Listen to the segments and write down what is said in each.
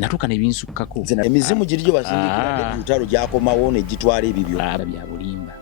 natuka ne binsukkako emizimu girijo basindikira lutalo gyakomawo ne gitwala ebibyo bya bulimba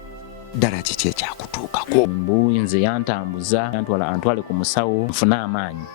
ddala kiki ekyakutuukako nze yantambuza antwale ku musawo nfune amaanyi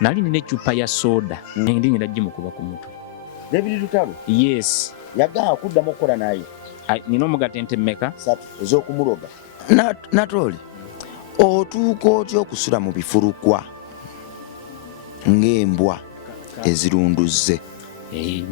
nali nina eccupa ya soda ndi ngenda gimukuba ku mutwe David Lutalo yes yagamba kuddamu okukola naye nina omugatente mmeka ez'okumuloga Natoli otuuka otya okusula mu bifurukwa ng'embwa ezirunduze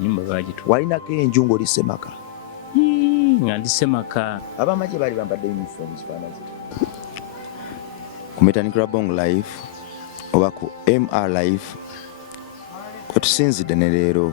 nyumba bagitu walinako enju ng'oli Semaka nga ndi Semaka abamagye baali bambadde uniform zifaanazi ku Metanikira Bong Live oba ku MR Live kwetusinzidde ne leero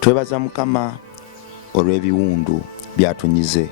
twebaza Mukama olw'ebiwundu byatunyize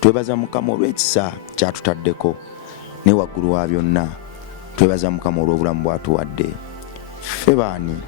twebaza Mukama olw'ekisa kyatutaddeko ne waggulu wa byonna twebaza Mukama olw'obulamu bwatuwadde ffe baani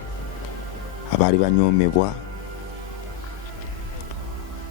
abaali banyoomebwa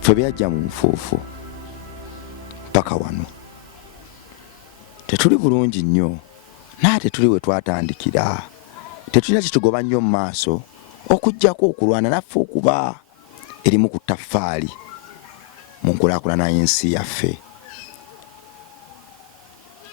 ffe byajja mu nfuufu paka wano tetuli bulungi nnyo naye tetuli we twatandikira tetulina kitugoba nnyo mu maaso okujjako okulwana naffe okuba erimu ku ttaffaali mu nkulaakulana y'ensi yaffe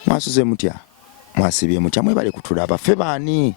mwasuze mutya mwasibye mutya mwebale kutulaba ffe baani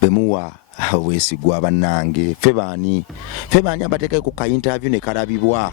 bemuwa obwesigwa bannange ffe baani abateekayo ku ka interview ne kalabibwa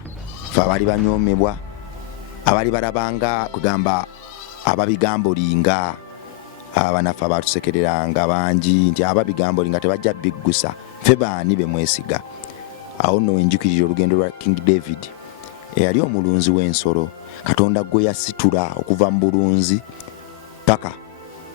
ffe abaali banyoomebwa abaali balabanga kugamba ababigambolinga abanaffe abatusekereranga bangi nti ababigambolinga tebajja biggusa ffe baani bemwesiga awo nno enjukirira olugendo lwa King David eyali omulunzi w'ensolo Katonda gwe yasitula okuva mu bulunzi paka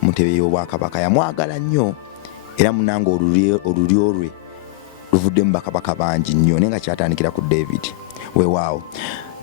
mu ntebe y'obwakabaka yamwagala nnyo era munange olulyo lwe luvudde mu bakabaka bangi nnyo naye nga kyatandikira ku David weewaawo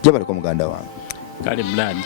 gyebaleko muganda wange kale blood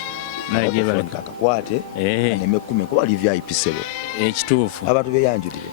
naye gyebaleko akakwate neme 10 kuba li VIP sebo ekituufu abantu beyanjulire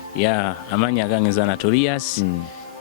amanyi agange Anatolius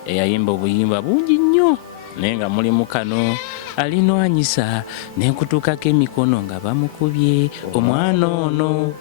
eyayimba obuyimba bungi nnyo naye nga mulimu kano alinwanyisa nenkutuukako emikono nga bamukubye omwana ono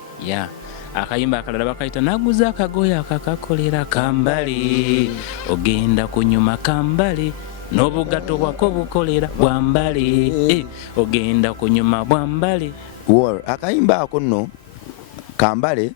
akayimba akalala bakayita naguza akagoye akakakolera Kambale ogenda kunyuma Kambale n'obugato bwako bukolera Bwambale ogenda kunyuma Bwambale akayimba ako nno Kambale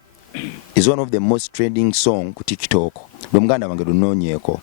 is one of the most trending song ku TikTok bwe muganda wange lunoonyeeko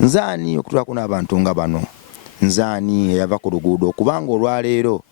nzaani okutulako n'abantu nga bano nzaani eyava ku luguudo okubanga olwaleero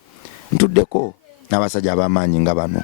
ntuddeko n'abasajja ab'amaanyi nga bano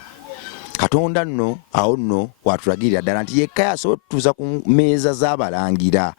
Katonda nno awo nno watulagirira ddala nti yekka yasobola tutuuza ku mmeeza z'abalangira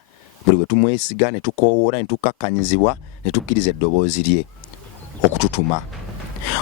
buli bwe tumwesiga ne tukoowoola ne tukkakkanyizibwa ne tukkiriza eddoboozi lye okututuma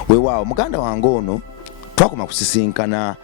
weewaawo muganda wange ono twakoma kusisinkana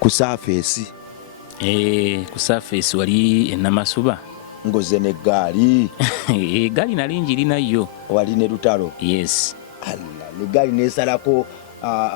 ku Surface ku Surface wali Namasuba ngoze n'eggaali eggaali nali njirinayo wali ne Lutalo yes eggaali neesalako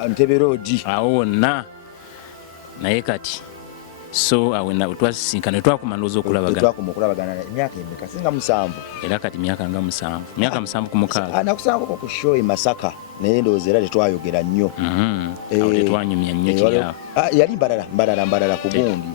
Ntebe Road awo wonna naye kati so awena twasisinkana twakumandoza okulabagana emyaka emeka singa 7 era kati myaka nga 7 myaka 7 ku mukaaga nakusangako ku show e Masaka naye ndowooza era tetwayogera nnyo awo tetwanyumya nnyo kiryawo yali mbalala ku gundi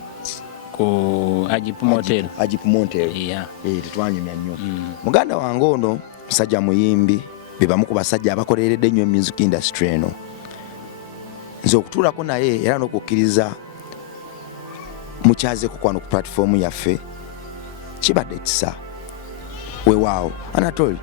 ku Ajipu Motel tetwanyumya nnyo muganda wange ono musajja muyimbi bebamu ku basajja abakoleredde nnyo music industry eno nze okutuulako naye era n'okukkiriza mukyazeko kwano ku platform yaffe kibadde kisa weewaawo Anatoli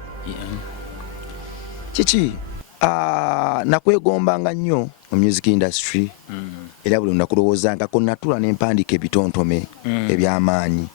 kiki nakwegombanga nnyo mu music industry era buli nakulowoozangako natula n'empandiika ebitontome eby'amaanyi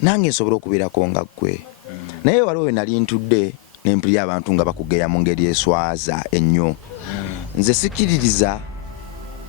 nange nsobola okubeerako nga ggwe naye waliwo we nali ntudde nempulira abantu nga bakugeya mu ngeri eswaza ennyo nze sikiririza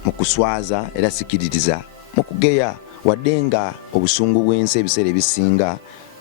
mu kuswaza era sikiririza mu kugeya wadde nga obusungu bw'ensi ebiseera ebisinga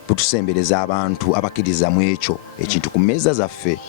butusembereza abantu abakkiriza mu ekyo ekintu ku mmeeza zaffe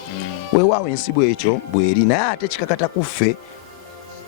weewaawo ensi bw'ekyo bw'eri naye ate kikakata ku ffe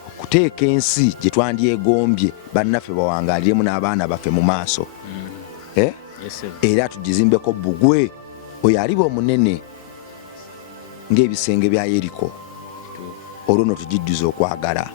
okuteeka ensi gye twandyegombye bannaffe bawangaaliremu n'abaana baffe mu maaso era tugizimbeko bbugwe oyo aliba omunene ng'ebisenge bya Yeriko olwo no tugidduza okwagala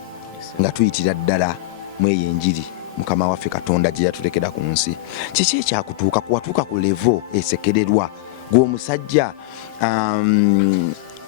nga tuyitira ddala mu eyo enjiri mukama waffe katonda gye yatulekera ku nsi. Kiki ekyakutuuka kuwatuuka ku levo esekererwa gw'omusajja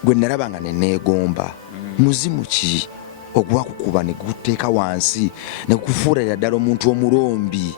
gwe nalaba nga neneegomba muzimu ki ogwakukuba ne guteeka wansi ne gukufuulira ddala omuntu omulombi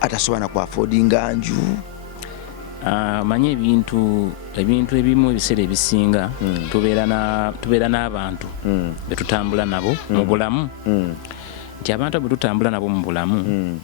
atasobola na kwafoodinga nju? Manye ebintu ebimu ebiseera ebisinga tubeera n'abantu betutambula nabo mu bulamu, nti abantu bwe tutambula nabo mu bulamu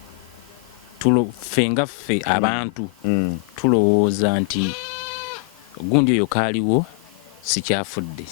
ffe nga ffe abantu tulowooza nti gundi oyo kaaliwo sikyafudde,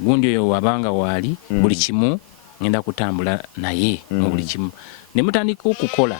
gundi oyo wabanga waali buli kimu ngenda kutambula naye mu buli kimu, ne mutandika okukola.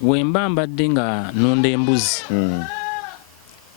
Wemba mbadde nga nonda embuzi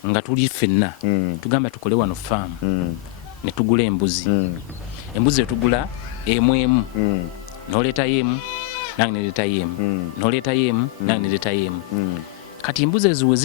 nga tuli ffenna tugamba tukole wano faamu ne tugula embuzi, embuzi etugula emu noleetayo emu nange neleetayo emu, noleetayo emu nange neleetayo emu. Kati embuzi ezo we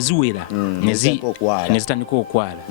ziwera ne zitandika okwala,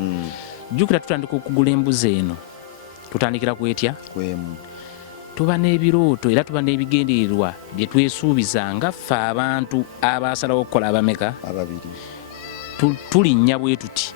jjukira tutandika okugula embuzi eno tutandikira kwetya kwemu. Tuba n'ebirooto era tuba n'ebigendererwa bye twesuubiza nga ffe abantu abasalawo okukola abameka ababiri tulinnya bwe tuti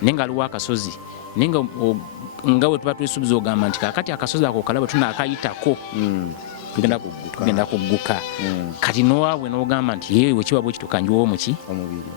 naye nga aliwo akasozi naye nga we tuba twesuubiza ogamba nti kakati akasozi ako kalaba tunaakayitako tugenda kugguka. Kati nowaabwe n'ogamba nti yewe kiba bwe kituka njiwawo muki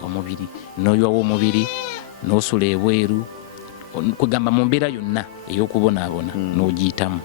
omubiri n'oyiwawo omubiri n'osula ebweru kugamba mu mbeera yonna ey'okubonaabona n'ogiyitamu.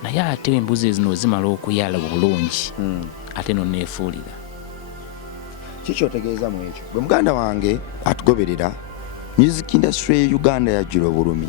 Naye ate embuzi ezino zimala okuyala obulungi ate noneefuulira. Kiki otegeeza mu ekyo? Bwe muganda wange atugoberera, music industry ya Uganda yajjula obulumi.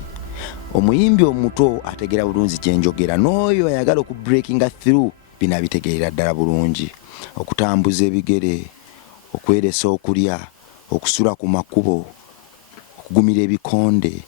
Omuyimbi omuto ategeera bulungi kye njogera, n'oyo ayagala okubreakinga through bino abitegeerera ddala bulungi. Okutambuza ebigere, okweresa okulya, okusula ku makubo, okugumira ebikonde,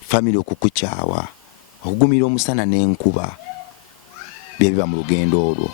family okukukyawa, okugumira omusana n'enkuba, bye biba mu lugendo olwo.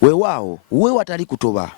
Weewaawo we watali kutoba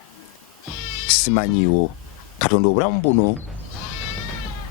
simanyiwo, Katonda obulamu buno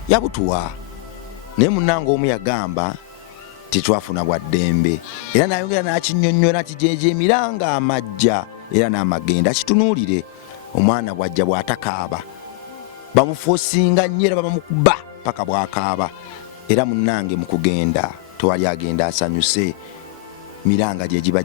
yabutuwa, naye munnange omu yagamba titwafuna bwa ddembe, era n'ayongera n'akinnyonnyola nti gyejo emiranga amajja era n'amagenda. Kitunuulire omwana bw'ajja bw'atakaaba bamufoosinga nnyo era bamukuba paka bw'akaaba, era munnange mu kugenda tewali agenda asanyuse, miranga gye giba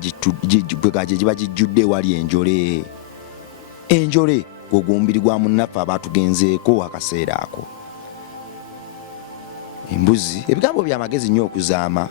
gijjudde wali enjole gw'omumbiri gwa munnaffe abaatugenzeeko akaseera ako. Embuzi ebigambo by'amagezi nnyo okuzaama,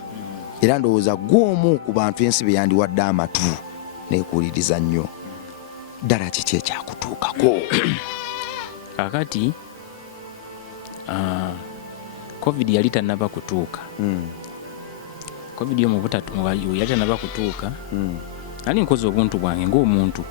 era ndowooza gw'omu ku bantu ensi be yandiwadde amatu neekuwuliriza nnyo. Ddala kiki ekyakutuukako? Kakati COVID yali tannaba kutuuka. COVID yali tannaba kutuuka. Nali nkoze obuntu bwange ng'omuntu.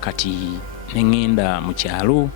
Kati neŋŋenda mu kyalo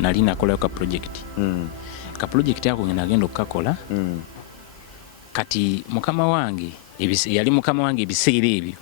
nali nakolayo ka project. Ka project ako nagenda okukakola. Kati mukama wange yali mukama wange ebiseera ebyo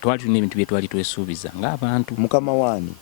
twali tulina ebintu bye twali twesuubiza ng'abantu. Mukama waani?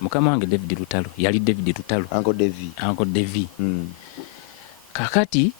Mukama wange David Lutalo, yali David Lutalo, Uncle Devi. Kakati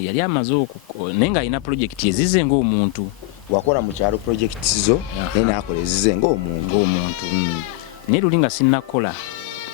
yali amaze naye ng'alina project ezize ng'omuntu. Wakola mu kyalo project zo naye n'akola ezize ng'omuntu. Naye luli nga sinnakola,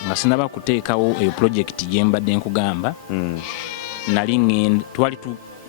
nga sinnaba kuteekawo eyo project gye mbadde nkugamba, nali twali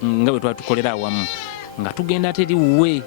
nga bwe twali tukolera awamu nga tugenda teri wuwe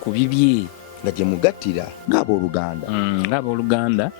ku bibye nga gye mugattira ng'abooluganda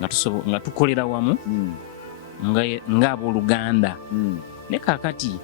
nga tukolera wamu ng'abooluganda. Ne kakati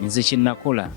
nze kye nakola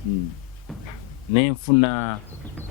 nenfuna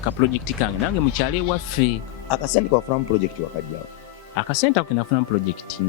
ka project kange nange mu kyalo ewaffe. Akasente kafunamu project wakajjawo? Akasente ako kenafunamu project.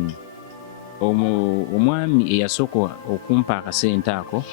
Omwami eyasooka okumpa akasente ako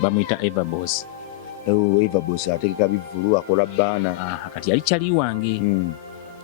bamuyita Everboss. Everboss ategeka bivulu, akola baana. Kati yali kyali wange.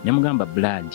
Nemugamba Blood,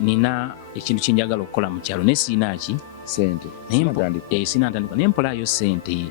nina ekintu kye njagala okukola mu kyalo naye siina ki sente. Siina ntandikwa naye mpolayo sente.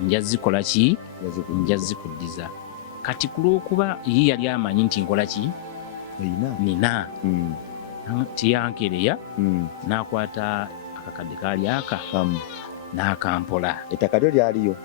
Nja zikola ki? Nja zikuddiza. Kati ku lw'okuba ye yali amanyi nti nkola ki? Nina. Tiyankereya n'akwata akakadde kaali aka n'akampola. Ettaka lyo lyaliyo?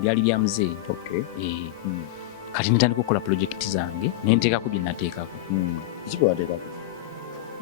Lyali lya muzee. Okay. Kati nitandika okukola projekiti zange ne nteekako bye nateekako. Kiki bwe wateekako?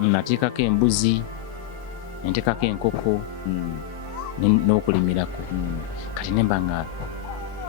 Nateekako embuzi, ne nteekako enkoko, n'okulimirako. Kati nemba nga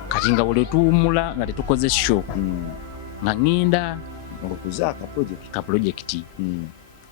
kati nga bwe tuwummula nga tetukoze show nga ngenda okuza ka projekiti.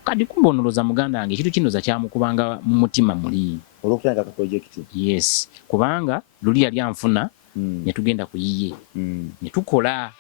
Kati kumbe onoloza muganda wange ekintu kinoza kyamukubanga mu mutima muli. Olwokutandika ka projekiti? Yes, kubanga luli yali anfuna ne tugenda ku yiye ne tukola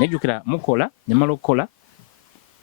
nejjukira mukola ne mala okukola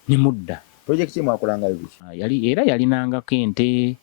ne mudda. Projekiti mwakolangayo biki? Era yalinangako ente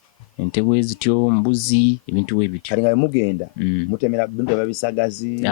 bwezityo, mbuzi, ebintu ebityo. Kali nga mugenda mutemera bintu babisagazi,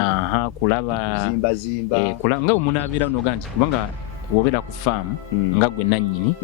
kulaba zimba nga omunaabira noga nti kubanga wobeera ku farm nga gwe nannyini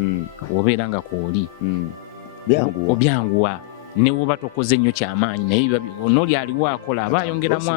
wobeera nga kwoli obyanguwa ne woba tokoze nnyo kyamaanyi naye n'oli aliwo akola aba ayongeramu.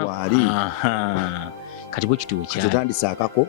Kati bwe kiti wekyatandisakako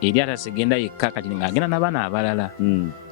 eri atasegenda yekka kati ng'agenda n'abaana abalala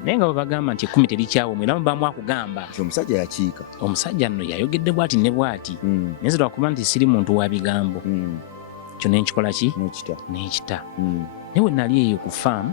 naye nga bwebagamba nti ekkumi terikyawo mwera mubamu akugamba. Omusajja yakiika. Omusajja nno yayogedde bw'ati ne bw'ati naye lwakuba nti siri muntu wa bigambo kyo nenkikola ki nenkita. Naye we nali eyo ku faamu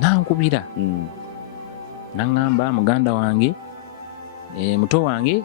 nankubira naŋŋamba muganda wange muto wange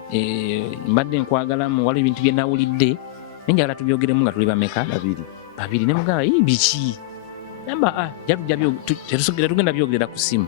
mbadde nkwagalamu waliwo ebintu bye nawulidde nenjagala tubyogeremu nga tuli bameka? Babiri. Ne mugamba biki? Namba tugenda byogerera ku simu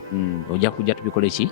ojja kujja tubikole ki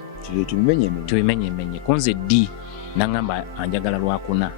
tubimenyemenye. Konze ddi naŋŋamba anjagala lwakuna.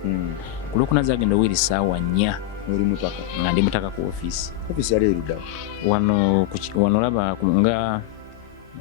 Ku lwokuna zagenda oweri ssaawa 4 nga ndi mutaka ku ofiisi. Ofiisi yali eruddawo? Wano laba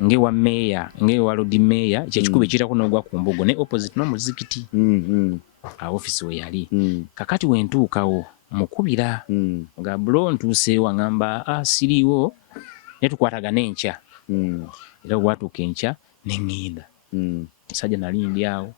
ngewa meya ngewa lodi meya kyekikuba ekirako n'ogwa ku mbugo ne opposite n'omuzikiti ofiisi we yali. Kakati wentuukawo mukubira nga bulo ntuuse wangamba siriiwo ne tukwatagana enkya. Era bwatuuka enkya ne ŋŋenda. Musajja nali ndi awo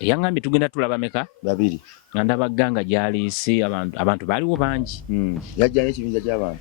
eyaŋŋambye tugenda tulaba meka? Babiri. Nga ndaba gganga gyaleese abantu baaliwo bangi. Yajja n'ekibinja ky'abantu?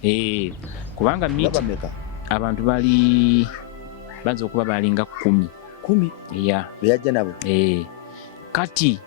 Kubanga abantu bali banza okuba balinga 10. Beyajja nabo? Kati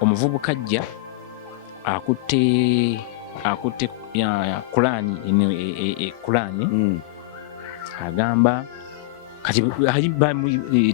omuvubuka ajja akutte Kulaani agamba kati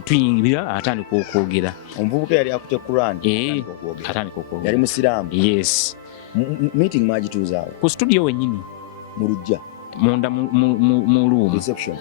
tuyingira atandika okwogera. Omuvubuka yali akutte Kulaani atandika okwogera? Yali musiraamu? Yes. Meeting mwagituuzaawo? Ku studio wennyini mu luggya munda mu room reception.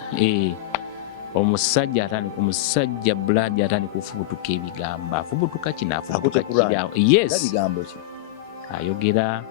Omusajja Blood atandika okufubutuka ebigambo, afubutuka kino afubutuka kiryawo. Yes. Ebigambo ki? Ayogera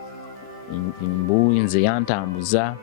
nze yantambuza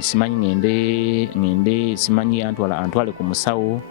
simanyi ngende simanyi antwale ku musawo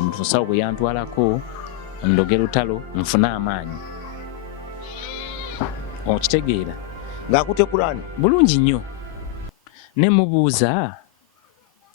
musawo bwe yantwalako ndogera lutalo nfuna amaanyi. Okitegeera ng'akutte Kulaani bulungi nnyo. Ne mubuuza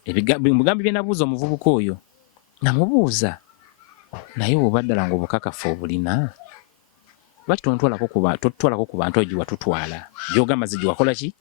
ebigambo bye nabuuza omuvubuka oyo namubuuza naye oba ddala ng'obukakafu obulina lwaki totwalako ku bantu oyo gye watutwala gy'ogamba ze gye wakola ki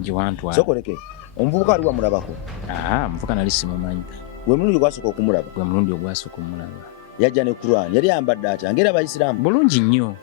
gye wantwala. Sokoleke omuvubuka ali wamulabako? Omuvubuka nali simumanyi. Gwe mulundi ogwasooka okumulaba? Gwe mulundi ogwasooka omulaba. Yajja ne Kulaani yali ayambadde atya ng'era Abayisiraamu? Bulungi nnyo.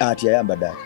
Ati yayambadde atya?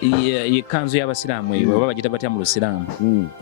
Yekanzu y'Abasiraamu eyo oba bagita batya mu Lusiraamu?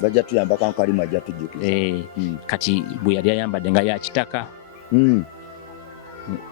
Bajja tuyamba kanko alimu ajja tujjukiza. Kati bwe yali ayambadde nga yakitaka.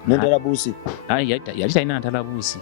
N'entalabuusi? Yali talina ntalabuusi.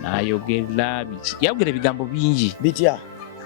N'ayogera yayogera ebigambo bingi. Bitya?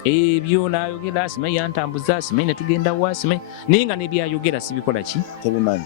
Ebyo n'ayogera simanyi yantambuza simanyi ne tugenda wa simanyi naye nga n'ebyayogera sibikola ki? Tebimanyi.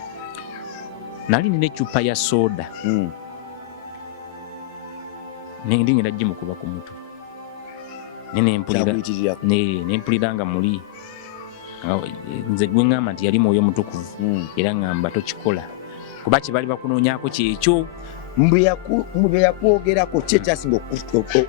Nali nina eccupa ya soda. Ndi ngenda gimukuba ku mutwe. Nempulira nga muli nze gwe ŋŋamba nti yali Mwoyo Mutukuvu era ŋŋamba tokikola kuba kye bali bakunoonyaako kyekyo. Mu bye yakwogerako ki ekyasinga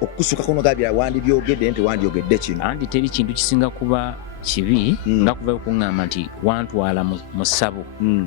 okukusukako n'ogambira wandibyogedde nti wandyogedde kino? Anti teri kintu kisinga kuba kibi nga kuvayo kuŋŋamba nti wantwala mu ssabo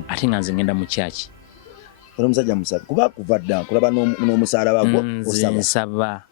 ate nga nze ngenda mu kyaki. Ono omusajja musabe kuba kuva dda kulaba n'omusaalaba gwo osaba.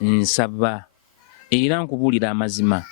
Nsaba era nkubuulira amazima.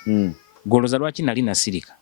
Goloza lwaki nali nasirika?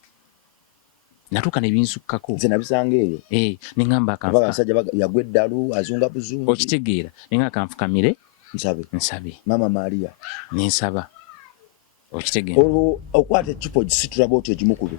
natuuka ne binsukkako nze nabisanga eyo ne ŋŋamba abasajja yagwa eddalu azunga buzungu okitegeera ne nga kanfukamire nsabe mama Maria ne nsaba okitegeera olwo okwata eccupa ogisitula bwoti ogimukube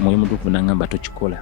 mwoyo mutukuvu naŋŋamba tokikola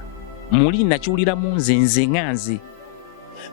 muli nakiwuliramu nze ŋanze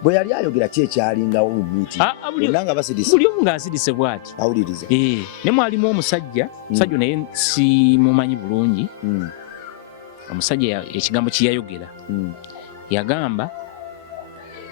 bwe yali ayogera ki ekyalingawo mu miti nanga basirise buli omu ng'asirise bw'ati awuliriza ne mwalimu omusajja naye simumanyi bulungi omusajja ekigambo kye yayogera yagamba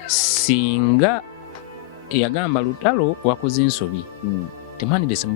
singa yagamba lutalo wakoze ensobi temwanirese mu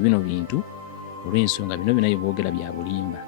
bino bintu olw'ensonga bino binayo boogera bya bulimba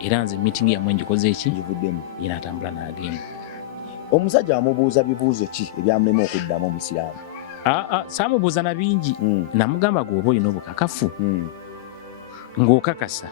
era nze meeting yamwe njikoze eki yina atambula n'agenda omusajja amubuuza bibuuzo ki ebyamulema okuddamu omusiraamu saamubuuza na bingi namugamba gwoba olina obukakafu ng'okakasa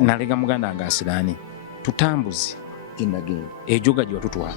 nalega muganda wange asiraane tutambuze ejoga gye watutwala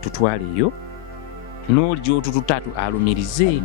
tutwala eyo n'oli otututatu alumirize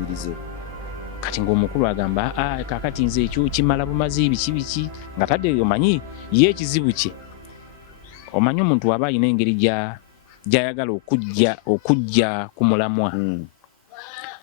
kati ng'omukulu agamba kakati nze ekyo kimala bumazi biki nga tadde omanyi ye ekizibu kye omanyi omuntu aba alina engeri gy'ayagala okujja ku mulamwa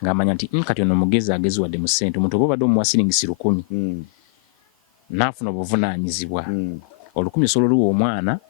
ng'amanya nti kati ono mugezi agezi wadde mu ssente omuntu oba obadde omuwa siringisi 100 n'afuna obuvunaanyizibwa 100 sololuwa omwana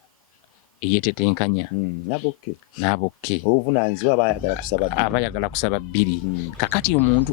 eyetetenkanya n'abokke obuvunaanyizibwa aba ayagala kusaba 2 kakati omuntu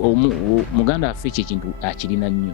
muganda waffe ekyo ekintu akirina nnyo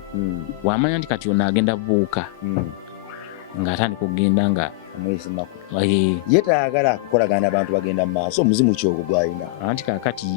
wamanya nti kati ono agenda buuka ng'atandika okugenda nga ye tayagala kukolagana abantu bagenda mu maaso omuzimu kyogwo gwalina anti kakati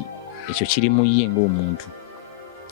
ekyo kiri mu ye ng'omuntu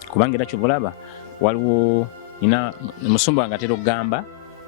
kubanga era kyobulaba waliwo nina musumba wange atera okugamba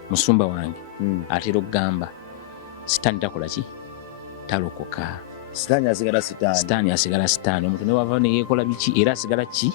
musumba wange atera okugamba sitaani takola ki talokoka sitaani asigala sitaani omuntu newava neyekola biki era asigala ki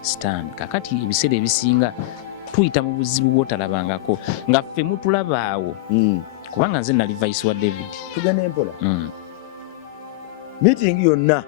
sitaani kakati ebiseera ebisinga tuyita mu buzibu bwotalabangako nga ffe mutulabaawo kubanga nze nali vice wa David tugenda empola meeting yonna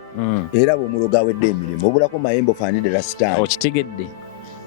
era bw'omuloga awedde emirimu obulako mayembe ofaanidde rasitaani okitegedde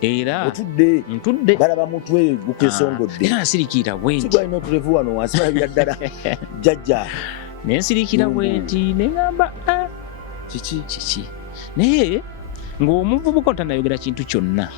era ntudde balaba mutwe gukesongodde era nsirikiira bwenti sigwalina otulevu wano wansi balabira ddala jjajja nensiriikira bwenti neŋamba kiki naye ng'omuvubuka otanayogera kintu kyonna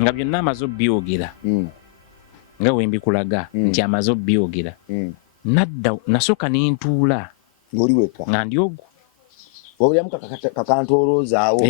nga byonna amaze obyogera nga wembikulaga nti amaze obyogera nadda nasooka nentuula ng'oli wekka nga ndi ogwo wabulyamu kakantolozaawo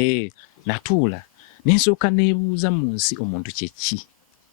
natuula nensooka neebuuza mu nsi omuntu kyeki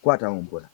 kwatawo mpola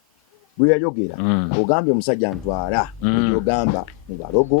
bwe yayogera ogambye omusajja ntwala egyogamba mu balogo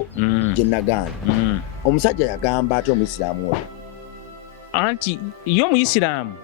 gye naganda omusajja yagamba ate omuyisiraamu oyo anti ye omuyisiraamu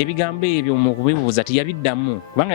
ebigambo ebyo mu kubibuuza teyabiddamu kubanga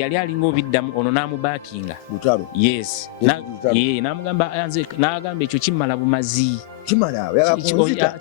yali alinga obiddamu ono n'amubaakinga lutalo yes n'amugamba n'agamba ekyo kimala bumazi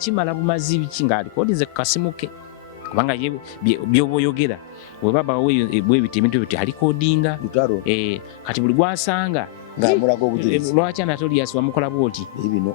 kimala bumazi biki ng'alikoodinze ku kasimu ke kubanga ye byoba oyogera webaba bwebita ebintu ebyo alikoodinga kati buli gwasanga ng'amulaga obujulizi lwaki Anatolius wamukola bwoti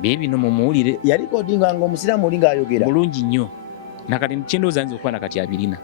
bino mumuwulire yalikoodinga ng'omusiraamu oli ng'ayogera bulungi nnyo nakati kyendowooza nze okuba nakati abirina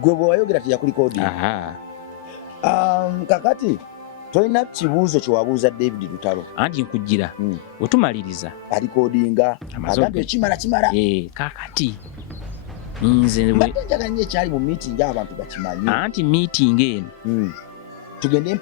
gwe bwe wayogera teyakulikoodinga kakati tolina kibuuzo kyewabuuza David Lutalo anti nkujjira wetumaliriza alikoodinga agambye kimala kakati nze njagala nnyo ekyali mu meeting abantu bakimanyi anti meeting eno tugende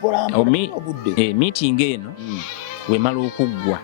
obudde meeting eno wemala okuggwa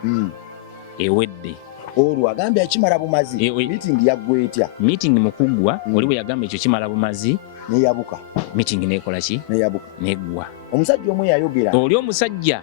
ewedde olwo agambye ekimala bumazi meeting yaggwa etya meeting mukuggwa oli bwe yagamba ekyo kimala bumazi neyabuka meeting nekola ki neyabuka neggwa omusajja omwe yayogera oli omusajja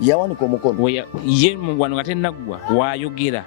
yawanika omukono ye wano nga tennaggwa wayogera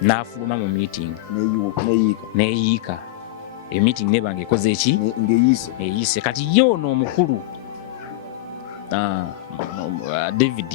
n'afuluma mu meeting neyiika meeting nebanga ekoze eki ng'eyise kati ye ono omukulu David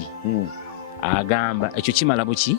agamba ekyo kimala buki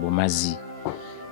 bumazi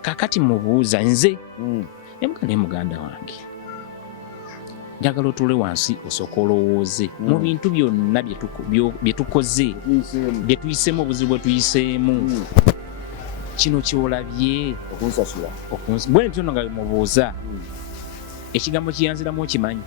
kakati mubuuza nze ne muganda wange njagala otuule wansi osooka olowooze mu bintu byonna bye tukoze bye tuyisemu obuzibu bwe tuyiseemu kino kyolabye okunsasula bwe ntyo nga mubuuza ekigambo kiyanziramu okimanyi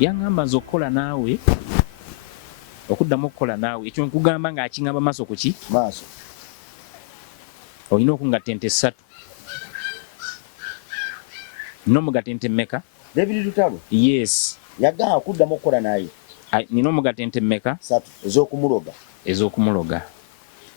yaŋŋamba nze okukola naawe okuddamu okukola naawe ekyo nkugamba ng'akiŋŋamba maaso ku ki maaso olina okungatta ente 3 nina omugatta ente mmeka David Lutalo yes yagamba okuddamu okukola naye nina omugatta ente mmeka 3 ez'okumuloga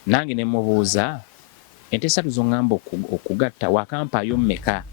nange ne mubuuza ente 3 zoŋŋamba okugatta wakampaayo mmeka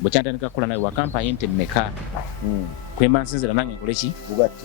bwe kyantandika kukola naye wakampaayo ente mmeka kwemba nsinzira nange nkole ki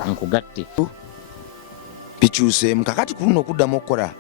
nkugatte bikyuseemu kakati ku luno okuddamu okukola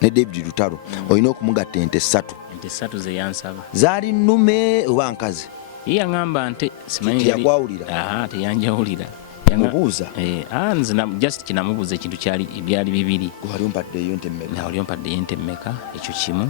ne David Lutalo olina okumugatta ente 3 ente 3 ze yansaba zaali nnume oba nkazi ye yaŋŋamba nte simanyi yakwawulira teyanjawulira mubuuza nze just kinamubuuza ekintu byali bibiri wali ompaddeyo ente mmeka wali ompaddeyo ente mmeka ekyo kimu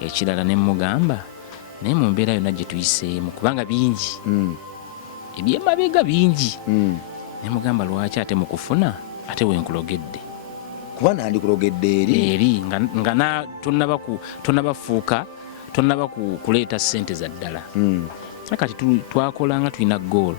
ekirala ne mugamba naye mu mbeera yonna gye tuyiseemu kubanga bingi ebyemabega bingi ne mugamba lwaki ate mu kufuna ate wenkulogedde kuba nandikulogedde eri nga tonnabafuuka tonnaba kuleeta ssente za ddala kati twakolanga tulina goolo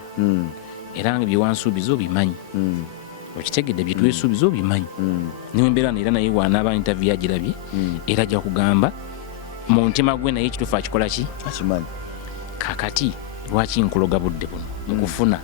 era nga byewansuubiza obimanyi okitegedde byetwesuubiza obimanyi niwe mbeera era naye wanaaba interview agirabye era ajja kugamba mu ntima gwe naye ekituufu akikola ki akimanyi kakati lwaki nkuloga budde buno mukufuna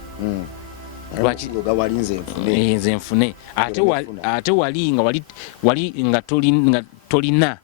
lwaki wali nze nfune ate wali nga tolina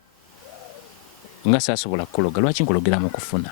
nga saasobola kukuloga lwaki nkulogera mu kufuna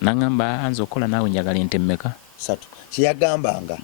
naŋŋamba nze okukola naawe njagala ente mmeka 3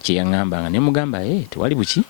kyeyaŋŋambanga ne mugamba tewali buki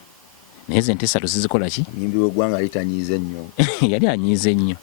naye ze ente 3 zizikola ki nyimbi w'eggwanga litanyiize nnyo yali anyiize nnyo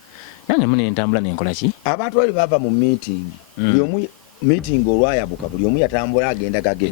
nange mu nentambula nenkola ki abantu bali bava mu meeting buli omu meeting olwayabuka buli omu yatambula agenda gage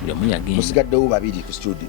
buli omu yagenda musigaddewo babiri ku studio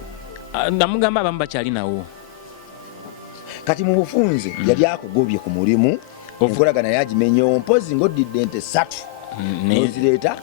namugamba abamu bakyali nawo kati mu bufunze yali akugobye ku mulimu enkolagana yagimenyewo mpozi ng'oddidde ente 3 nozireeta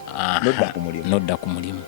nodda ku mulimu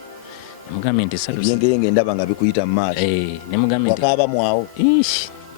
nemugamba ente 3 ebyengeyenge ndaba nga bikuyita mu maaso nemugamba wakaaba mwawo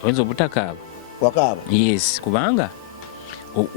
oyinza obutakaaba wakaaba yes kubanga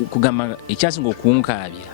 kugamba ekyasinga okunkaabya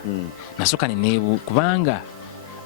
nasooka neneebu kubanga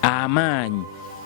amaanyi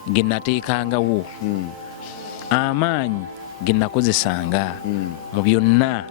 ge nateekangawo amaanyi ge nakozesanga mu byonna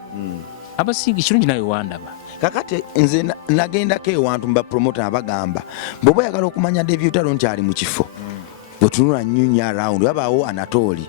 abasiigi kirungi nawe wandaba kakati nze nagendako ewantu mubapromota abagamba bw'oba oyagala okumanya David Lutalo nti ali mu kifo bwe tunula nnyunya arawundi wabaawo Anatoli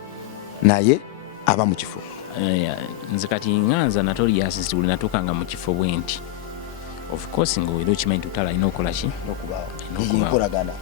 naye aba mu kifo nze kati nganza Anatoli yasinziti buli natuukanga mu kifo bwe nti of course ngaoera okimanyi nti Lutalo alina okukola ki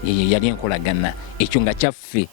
yali enkolagana ekyo nga kyaffe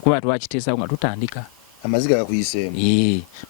kuba twakiteesawo nga tutandika amaziga gakuyiseemu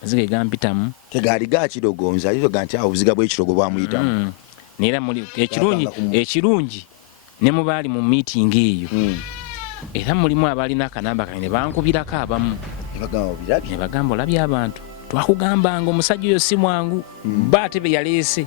amaziga egampitamu tegaali gakirogonza aliroga nti awo obuziga bw'ekirogo bwamuyitamu neera ekirungi ne mu baali mu meeting eyo era mulimu abalina akanamba kange ne bankubirako abamu ne bagamba olabye abantu twakugambanga omusajja oyo si mwangu ba ate be yaleese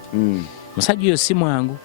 omusajja oyo si mwangu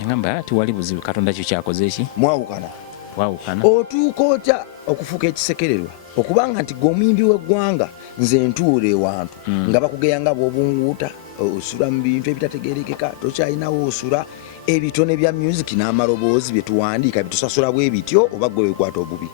yagamba tiwali buzibu Katonda kyo kyakoze eki twawukana otuuka otya okufuuka ekisekererwa okubanga nti gwe omuyimbi w'eggwanga nze ntuula ewantu nga bakugeyanga bw'obunguuta osula mu bintu ebitategeerekeka tokyalinawo osula ebitone bya music n'amaloboozi bye tuwandiika bitusasula bwe bityo oba gwe wekwata obubi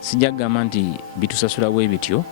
sijja kugamba nti bitusasula bwe bityo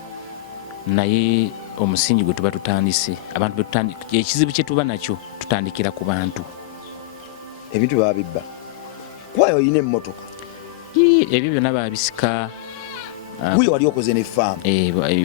naye omusingi gwe tuba tutandise abantu ekizibu kye tuba nakyo tutandikira ku bantu ebintu baba bibba kuba oyina emmotoka ebyo byonna babisika Guyo wali okoze ne farm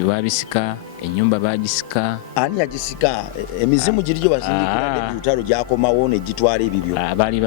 babisika ennyumba bagisika ani yagisika emizimu girijo basindikira David Lutalo gyakomawo ne gitwala ebibyo abali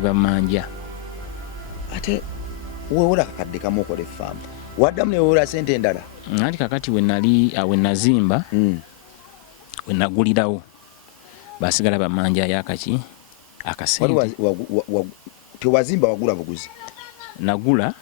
bamanja ate wewola kakadde kamu okole farm waddamu ne wewola sente endala nti kakati we nazimba we nagulirawo basigala bamanja yakaki akasente tewazimba wagula buguzi nagula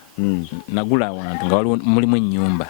awantu nga waliwo mulimu ennyumba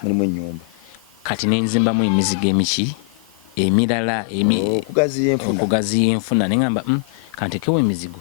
kati nenzimbamu emizigo emiki emirala okugaziya enfuna neŋamba kantekewo emizigo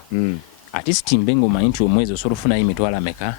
ate sitimbe ngaomanyi nti omwezi osobola okufunayo emitwalo ameka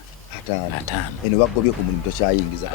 5 eno bagobye ku mulimu tokyayingiza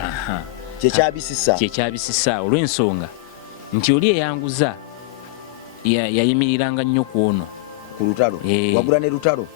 kyekyabisisa olw'ensonga nti oli eyanguza yayimiriranga nnyo ku ono ku Lutalo wagula ne Lutalo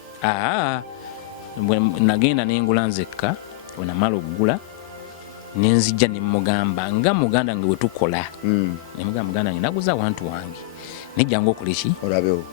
nagenda nengula nzekka wenamala okugula nenzijja nemugamba nga muganda nge wetukola nemugamba muganda nge naguza wantu wange nejja ngaokola eki olabewo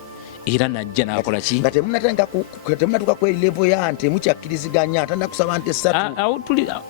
era najja nakola ki nga temunatuka kweri level ya nte mukyakkiriziganya atanda kusaba nte essatu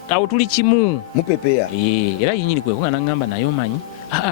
awo tuli kimu mupepeya era yinyini kwekunga nagamba naye omanyi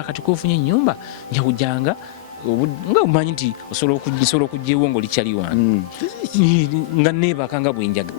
kati kofunye ennyumba nja kujjanga nga omanyi nti osobola okujja ewo ngaolikyali wange nga neebaka nga bwenjaga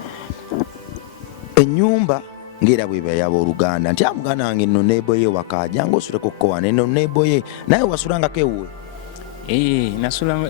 ennyumba ngera bweba yaba oluganda nti amuganda wange nno neeboye wakaja ngaosuleko kowane eno neeboye naye wasulangako ewuwe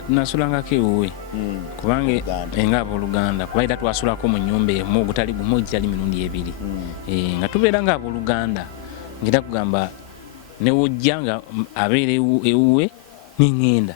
nasulangako ewuwe kubanga nga abooluganda kuba era twasulako mu nnyumba emu ogutali gumu ogitali mirundi ebiri nga tubeera nga abooluganda ngera kugamba newojja nga abeera ewuwe ningenda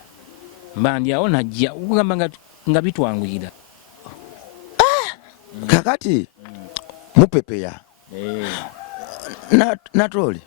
mba ndyawo najja okugamba nga bitwanguyira kakati mupepeya natole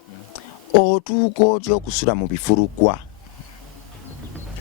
otuuka otya okusula mu bifurukwa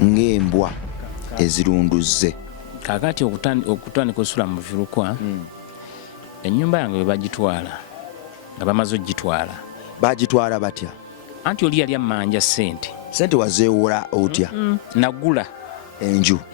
ng'embwa ezirunduze kakati okutandika osula mu bifurukwa ennyumba yange webagitwala nga bamaze ogitwala bagitwala batya anti oli yali amanja sente wazeewola otya nagula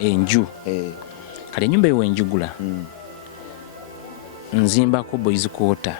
enju kale ennyumba eyo wenjigula nzimbako boys quarter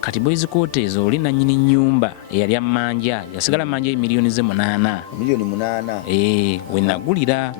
kati boys quarter ezo oli nanyini nyumba eyali amanja yasigala manja emiliyoni ze 8 miliyoni 8 wenagulira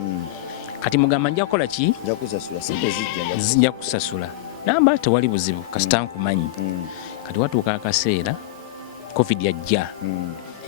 kati mugamba nja kukola ki nja kusasula namba tewali buzibu kasita nkumanyi kati watuuka akaseera covid yajja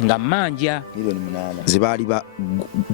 nga manja miliyoni 8 zibaali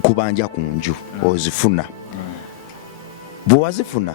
kubanja ku nju ozifuna bwe wazifuna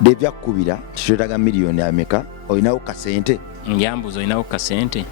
debyakubira kitwetaga miliyoni ameka olinawo kasente njambuzo olinawo kasente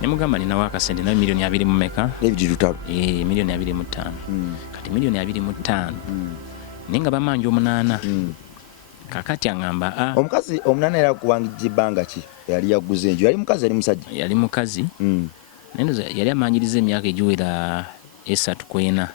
nemugamba ninawo akasente nayo miliyoni 2 mu meka ebijitutalo miliyoni 25 kati miliyoni 25 nenga bamanja 8 kakati angamba omukazi omunana era kuwangije banga ki yali yaguze enju yali mukazi yali mukazi nendo yali amanjiriza emyaka egiwera 3 kwena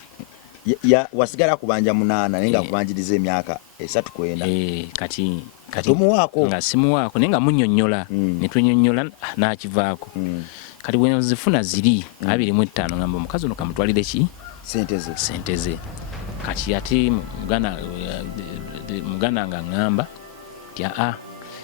wasigala kubanja 8 nenga kubanjiriza emyaka 3 kwena kati tumuwaako nga simuwaako nenga munnyonnyola netwenyonnyola nakivaako kati wenzifuna ziri 25 ngamba omukazi ono kamutwalire ki sente ze kati ate muganda nga ngamba tya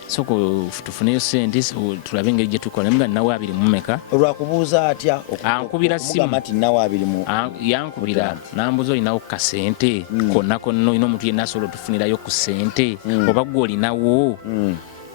soko tufuneyo sente tulabe engeri gye tukola nemuganda nawe 2 mu meka olwakubuuza atya ankubira simu nawe 2 mu yankubira nambuza olinawo kasente konna konna olina omuntu yenna asobola otufunirayo ku sente oba gwe olinawo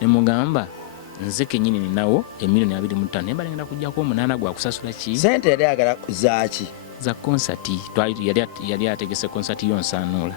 nemugamba nze kenyini ninawo emiliyoni 25 naye balengera kujjako 8 gwakusasula ki sente yali agala zaki za konsati yali ategese konsati yonsanuula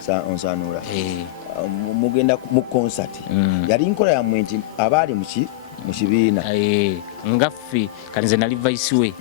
mugenda mu konsati yali nkola yammwe nti abaali mu kibiina ngaffe kati nze nali vice we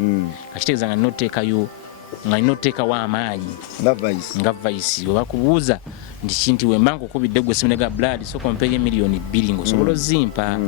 kakitegeeza nga nina oteekawo amaanyi nga vice webakubuuza nti kinti wemba nkukubidde gwe simunega blood sooka ompeeyo miliyoni 2 ng'osobola ozimpa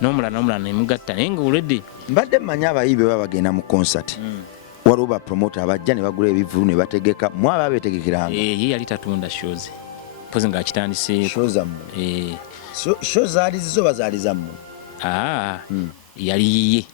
n'omulala nemugatta naye nga olwedde mbadde mmanyi abayibe baba bagenda mu konsati waliwo bapromota abajja ne bagula ebivulu ne bategeka mwaba abeetegekiranga ye yali tatunda shows pozi ng'akitandiseeko sho zaali zizo bazaali zammwe yali yiye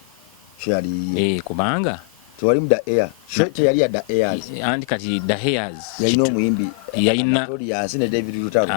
yali yiye kubanga tewali mu da air sho teyali ya da airs anti kati da hairs yalina omuyimbi yalina yansi ne David Lutalo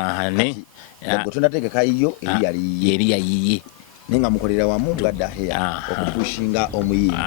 ngo tunategeka iyo eri yayiye nenga mukolera wamu nga da hair okupushinga omuyimbi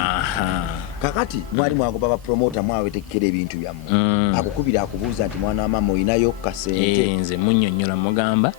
kakati mwali mwagoba ba promoter mwawetekera ebintu byammwe akukubira akubuuza nti mwana wa mama oyinayo kasente nze munnyonnyola mugamba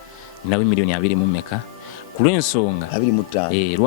nawe miliyoni 2 mu meka kulw'ensonga 25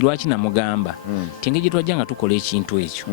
lwaki namugamba tenge gye twajja nga tukola ekintu ekyo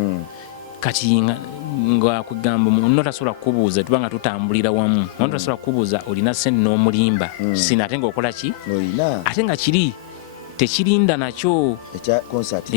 kati nga kugamba omuntu tasobola kukubuuza tuba nga tutambulira wamu omuntu tasobola kukubuuza olina sente n'omulimba sina ate ng'okola ki ate nga kiri tekirinda nakyo ekya concert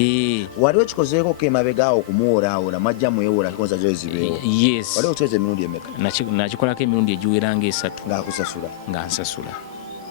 waliwo ekikozeeko kemabegaawo okumuwoolaawola majja muyewola concert ezibeewo yes waliwo okyeza emirundi emeka nakikolako emirundi egiwera nga 3 ng'akusasula nga nsasula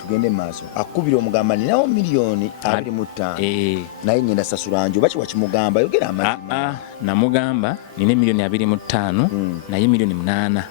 tugende maaso akubira omugamba ninawo miliyoni 25 naye ngenda sasula nju baki wakimugamba yogera amazima namugamba nina miliyoni 25 naye miliyoni 8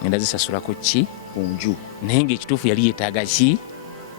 ngenda zisasulako ki kunju naye ng'ekituufu yali yeetaaga ki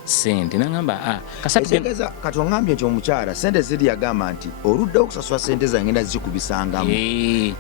sente nagamba ekitegeeza kati oŋŋambye nti omukyala sente ziri yagamba nti oluddewo okusasula sente zangenda zikubisangamu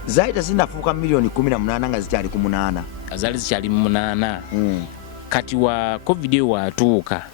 zaali tezinafuuka milioni 18 nga zikyali ku 8 zaali zikyali mu 8 kati wa covid eyo watuuka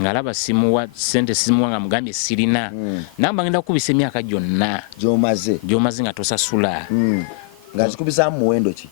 ng'alaba simuwa sente simuwa nga mugambye sirina namba ngenda kukubisa emyaka gyonna gy'omaze nga tosasula nga zikubisamu muwendo ki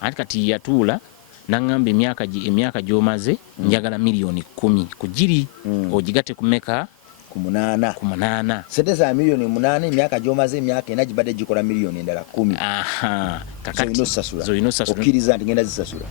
anti kati yatuula nangamba emyaka gy'omaze njagala milioni 10 kugiri ogigatte kumeka ku 8 sente za milioni 8 emyaka gy'omaze emyaka ena gibadde gikola milioni endala 10 kakati zoyina osasula okkiriza nti ngenda zisasula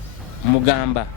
mugamba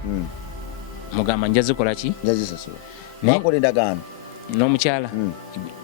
nja zikola ki nja zisasula nakola endagaano n'omukyala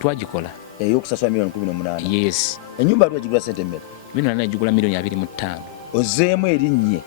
twagikola ey'okusasula milioni 18 yes ennyumba lwe gigula sente mmeka milioni gigula milioni 25 ozeemu erinnye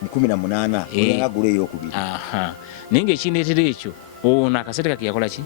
mu 18 oyenga gula ey'okubiri naye ng'ekindeetera ekyo ono akasente kake yakola ki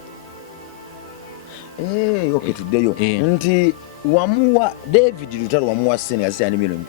tuddeyo nti wamuwa David Lutalo wamuwa sente yazisani milioni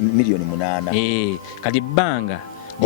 8 kati bbanga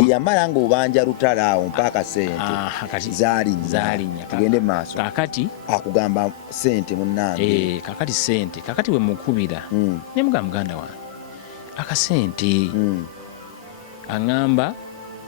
yamala nga obanja Lutalo awo mpaka sente zaalinya tugende maaso kakati akugamba sente munnange kakati sente kakati we mukubira ne muganda wange akasente aŋŋamba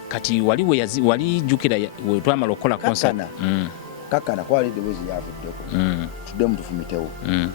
kati wali jjukira we twamala okukola concert kakana kwali dewezi yavuddeko tuddemu tufumitewo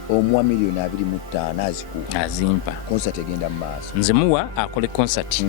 omuwa milioni 25 azimpa concert egenda mu maaso nze muwa akole concert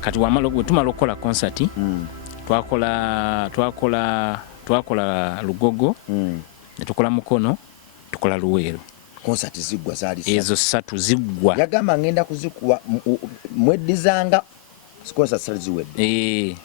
kati tumala okukola concert twakola Lugogo ne tukola Mukono tukola Luweero concert ziggwa zaali ezo 3 ziggwa yagamba ngenda kuzikuwa mweddizanga concert sali ziwedde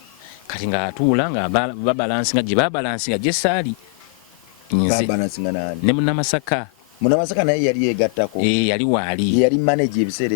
kati nga atuula nga babalansinga gye babalansinga gye saali babalansinga nani ne Munnamasaka naye yali yegattako yali waali yali manager ebiseera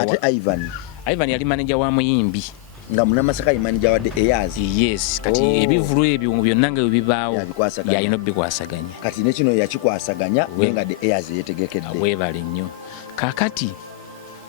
ate Ivan yali manager wa Muyimbi nga Munnamasaka ye manager wadde Eyazi yes kati ebivulu ebyo byonna nga bibaawo yalina obikwasaganya kati nekino yakikwasaganya nga de Eyazi yetegekedde weebale nnyo kakati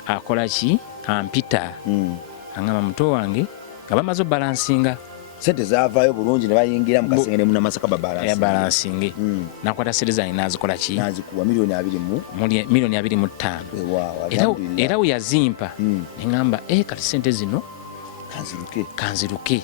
akola ki ampita angamba muto wange nga bamaze obalansinga sente zaavaayo bulungi ne bayingira mu kasenge ne Munnamasaka babalansinge nakwata sente zange nazikola ki nazikuwa milioni 25 era we yazimpa neŋŋamba kati sente zino kanziruke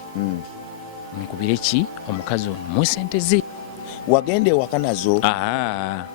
nkubire ki omukazi ono muwe sente ze wagenda ewaka nazo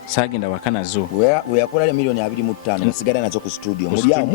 saagenda waka nazo weyakola milioni 25 musigala nazo ku studio mulyawo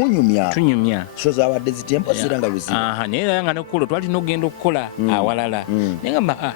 tunyumya sho zawadde zitempo zira nga lweziba naye nga nekulo twalina okugenda okukola awalala nengamba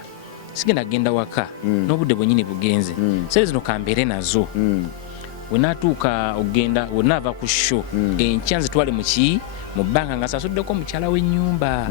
sigenda kugenda waka n'obudde bwenyini bugenze sente zino kambeere nazo wenatuuka ogenda wenaava ku sho enkya nzitwale mu bbanga nga sasuddeko omukyala w'ennyumba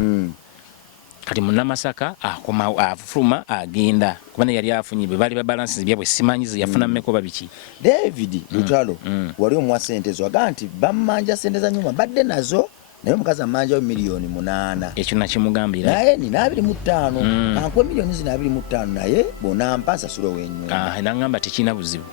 kati Munnamasaka akomawo afuluma agenda kubana yali afunye bwe bali babalansi byabwe simanyize yafuna mmeko babiki David Lutalo wali omuwa sente zo agamba nti bammanja sente za nyumba badde nazo naye omukazi amanja milioni 8 ekyo nakimugambira naye ni 25 kankwe milioni zina 25 naye bonampa nsasula w'ennyumba nangamba tekina buzibu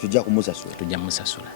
tujja kumusasula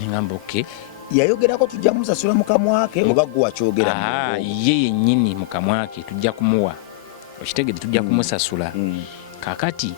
ningamba okay yayogerako tujja musasula mukamwake oba gwe wakyogera ye yennyini mukamwake tujja kumuwa okitegedde tujja kumusasula kakati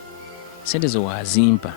sente zo wazimpa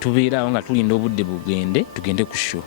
tubeerawo nga tulinda obudde bugende tugende ku sho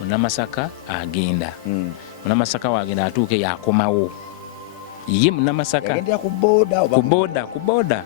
Munnamasaka agenda Munnamasaka wagenda atuuke yakomawo ye Munnamasaka ku booda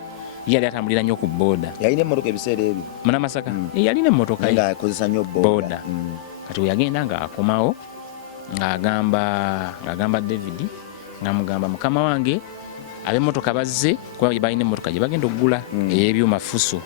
yali atambulira nnyo ku booda yalina emmotoka ebiseera ebyo Munnamasaka yalina emmotoka nga akozesa nnyo booda kati weyagenda nga akomawo ng'agamba David ng'amugamba mukama wange ab'emmotoka bazze kuba balina emmotoka gye bagenda okugula ey'ebyuma fuso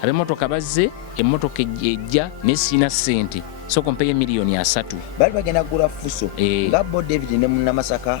ab'emmotoka bazze emmotoka ejja nesina ssente soko mpeye milioni 3 bali bagenda kugula fuso nga bo David ne Munnamasaka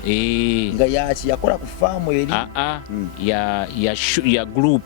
nga yakola ku faamu eri ya group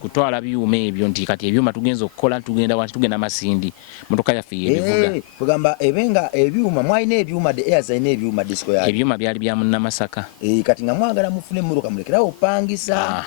kutwala byuma ebyo nti kati ebyuma tugenza okukola tugenda Masindi motoka yaffe yebivuga kugamba ebenga ebyuma mwalina ebyuma the airs alina ebyuma disco yayo ebyuma byali bya Munnamasaka kati nga mwagala mufune emmotoka mulekerawo opangisa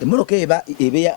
emmotoka eba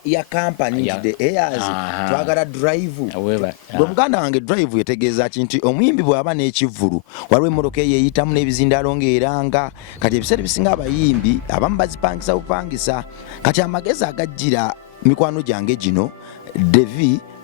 ya company the airs twagala drive bwe muganda wange drive yetegeeza kinti omuyimbi bw'aba n'ekivvulu waliwo emmotoka eyeyitamu n'ebizindaalo ng'eranga kati ebiseera bisinga abayimbi abamu bazipangisa bupangisa kati amagezi agajjira mikwano gyange gino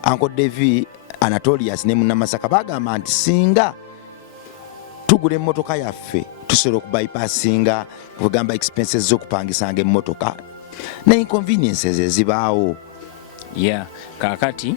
Uncle Devi Anatolius ne Munnamasaka bagamba nti singa tugula emmotoka yaffe tusobola okubypassinga kugamba expenses z'okupangisanga emmotoka ne inconveniences ezibaawo kakati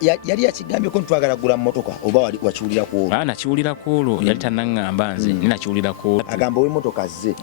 yali yakigambye ko ntwagala gula mmotoka oba wakiwulira ku olwo nakiwulira ku olwo yali tannangamba nze ninakiwulira ku olwo agamba ow'emmotoka ze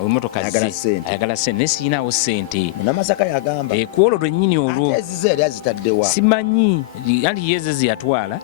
ayagala ssente ne siinawo ssente Munnamasaka yagamba ku olwo lwennyini olwo ezize yali azitaddewa simanyi yali yeze zeyatwala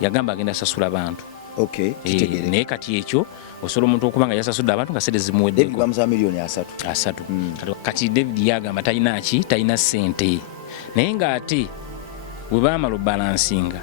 yagamba agenda sasula bantu naye kati ekyo osobola omuntu okuba nga yasasudde abantu nga sente zimuweddeko bamusaba miliyoni 3 kati David yagamba talina ssente naye ng'ate bwe baamala obalansinga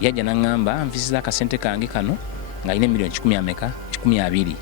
yajja n'aŋŋamba nvisiza akasente kange kano ng'alina miliyoni 12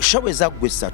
shawe zaggwe 3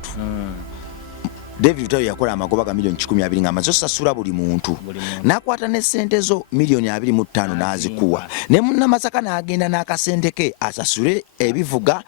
David Tayo yakola amagoba ga miliyoni 12 ng'amaze osasula buli muntu n'akwata ne ssente zo miliyoni 25 n'azikuwa ne Munnamasaka n'agenda n'akasente ke asasule ebivuga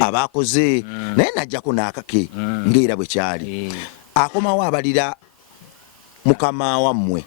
abakoze naye n'ajjako n'akake ng'era bwe kyali akomawo abalira mukama wammwe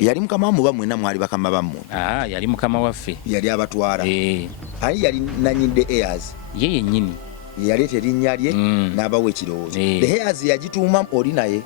yali mukama wammwe bamwe na mwali bakama bammwe yali mukama waffe yali abatwala ali yali nanyinde airs yeye nyini yaleeta erinnya lye n'abawa ekirowoozo the airs yagituuma oli naye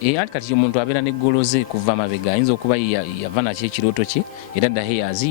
ati kati omuntu abeera neggoloze kuva amabega ayinza okuba yava nakyo ekirooto kye era the airs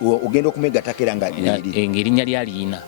ogenda okumegatakera nga ng'erinnya lyaliina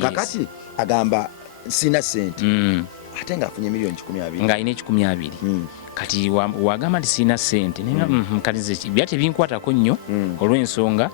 kakati agamba sina ssente ate ng'afunye miliyoni 12 ng'alina 12 kati wagamba nti sina ssente nenga kati bya tebinkwatako nnyo olw'ensonga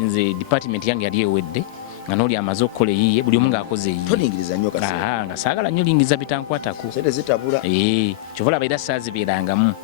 nze department yange yali ewedde nga n'oli amaze okukola eyiye buli omu ng'akoze eyiye toningiriza nnyo kaseera nga saagala nnyo lingiriza bitankwatako sente zitabula kyova olaba era saazibeerangamu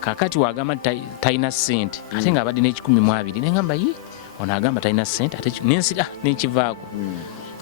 kakati wagamba nti talina ssente ate ng'abadde n'12 nengamba ono agamba talina ssente ate nensira nenkivaako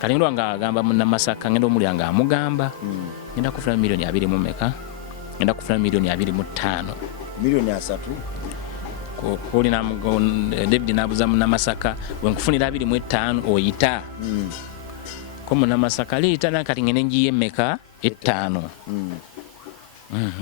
kale ngenda nga agamba Munnamasaka ngenda omulira nga amugamba ngenda kufuna miliyoni 2 mu meka ngenda kufuna miliyoni 25 miliyoni 3 kuli David nabuza Munnamasaka wenkufunira 25 oyita ko Munnamasaka leeta nakati ngene ngiye meka 5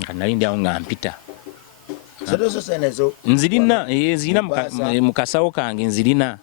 kanali ndi awo nga mpita nzirina zirina mukasawo kange nzirina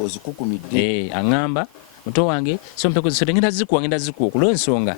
ozikukumidde aŋŋamba muto wange so mpeko zisode ngenda zikuwa okulw'ensonga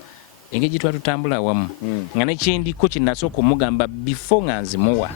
engeri twatutambula wamu nga nekyendiko kyenasooka omugamba before nga nzimuwa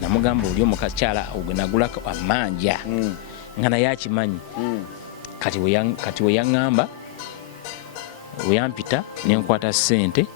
namugamba oli omukakyala ogwe nagulako amanja nga naye akimanyi kati weyaŋŋamba weyampita nenkwata ssente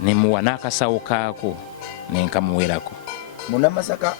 nemuwa n'akasawo kaako nenkamuwerako Munnamasaka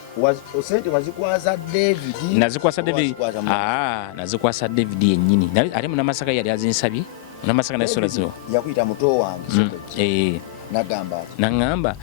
sente wazikwaza David nazikwasa David yennyini ate Munnamasaka yali azinsabye Munnamasaka nasola zo yakuyita muto wange nagamba naŋŋamba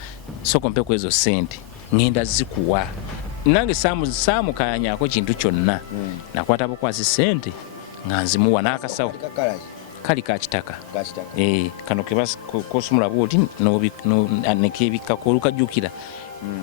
soko mpeku ezo ssente ngenda zikuwa nange saamukayanyako kintu kyonna nakwata bukwasi ssente nga nzimuwa n'akasawo kali kakitaka kano kosumula bwoti nekebikako olukajjukira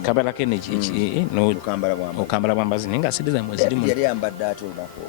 kabalako okambala bwambazi naye nga sente zammwe zirimu yali yambadde ate olunaku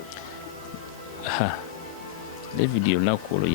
David olunaku olwo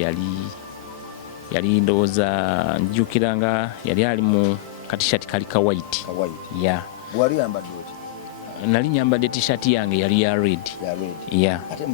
yali ndowooza njjukira nga yali ali mu katishati kali ka white wali yambadde oti nali nyambadde t-shirt yange yali ya red ate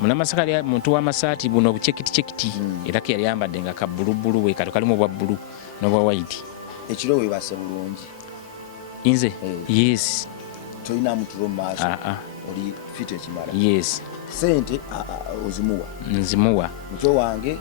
Munnamasaka yali muntu w'amasaati buno obucekiti era ke yali yambadde nga kabbulubulu we kato kalimu obwa bbulu n'obwa white ekiro weebase bulungi nze yes tolina mutulo mu maaso oli fit ekimala yes sente nzimuwa muto wange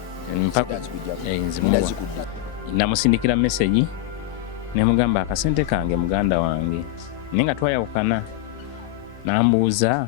nzimuwa namusindikira message nemugamba akasente kange muganda wange naye nga twayawukana nambuuza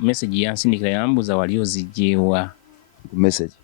message yansindikira yambuuza wali ozijjeewa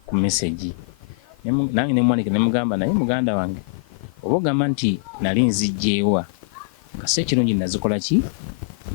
ku message nange nemwanika nemugamba naye muganda wange oba ogamba nti nali nzijjeewa kase ekirungi nazikola ki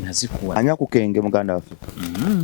nazikuwa. Anywa ku kenge muganda waffe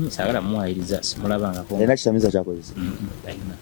saagala muwayiriza simulabangako alina kitamiza kyakozesa alina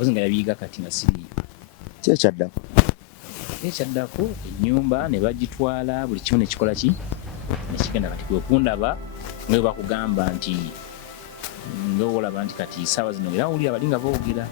ozi nga yabiyiga kati nga siriyo kyekyaddako ekyaddako ennyumba ne bagitwala buli kimu nekikola ki nekigenda kati kwe kundaba nga bwe bakugamba nti nga olaba nti kati saawa zino era wulira balinga boogera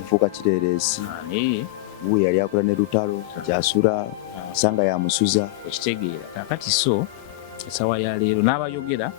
nfuuka kireereesi naye wuwe yali akola ne lutalo kyasula sanga yamusuza okitegeera kakati so essaawa ya leero n'abayogera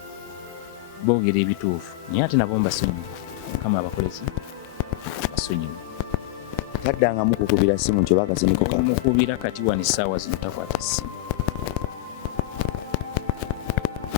boogera ebituufu naye ate nabo mbasonyiwa mukama abakoleki basonyiwa taddanga mukukubira simu nti oba akaseniko ka mukubira kati wano essaawa zino takwata ssimu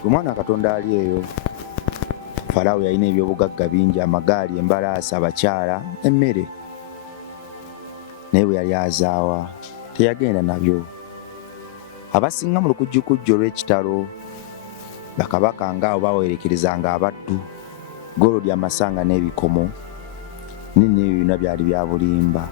omwana katonda ali eyo Falaawo yalina ebyobugagga bingi amagaali embalaasi abakyala emmere naye bwe yali azaawa teyagenda nabyo abasinga mu lukujjukujju olw'ekitalo bakabaka ngaawo bawerekerezanga abaddu golodi amasanga n'ebikomo n'ebyo byonna byali bya bulimba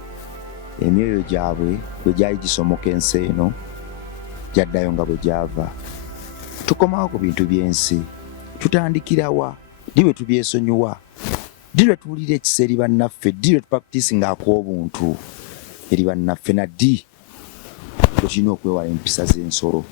emyoyo gyabwe bwe gyali gisomoka ensi eno gyaddayo nga bwe gyava tukomawo ku bintu by'ensi tutandikirawa ddi bwe tubyesonyiwa ddi lwe tuwulira ekisa eri bannaffe ddi lwe tupakitisingaako obuntu eri bannaffe na ddi bwe tulina okwewala empisa z'ensolo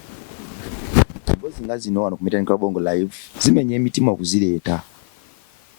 emboozi nga zino wano ku mitandikwa Bongo Live zimenya emitima okuzireeta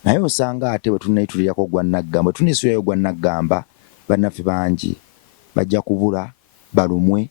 naye osanga ate bwe tunaitulirirako gwannaggamba bwe tunaisuulirayo gwannaggamba bannaffe bangi bajja kubula balumwe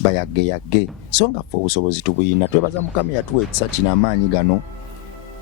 bayaggeyagge so nga ffe obusobozi tubuyina twebaza Mukama yatuwa ekisa kino amaanyi gano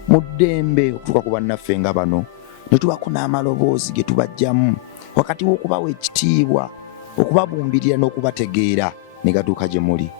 mu ddembe okutuuka ku bannaffe nga bano ne tubako n'amaloboozi ge tubajjamu wakati w'okubawa ekitiibwa okubabumbirira n'okubategeera ne gatuuka gye muli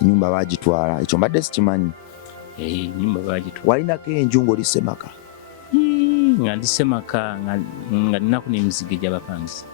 ennyumba baagitwala ekyo mbadde sikimanyi ennyumba baagitwala walinako enju ng'oli Ssemaka nga ndi Ssemaka nga ninaku n'emizigo egy'abapangisa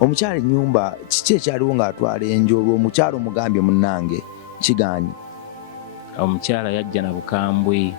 omukyala ennyumba kiki ekyaliwo ng'atwala enju olwo omukyala omugambye munnange kigaanyi omukyala yajja na bukambwe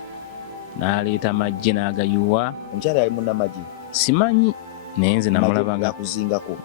n'aleeta magye n'agayuwa omukyala yali munnamagye simanyi naye nze namulabanga akuzingako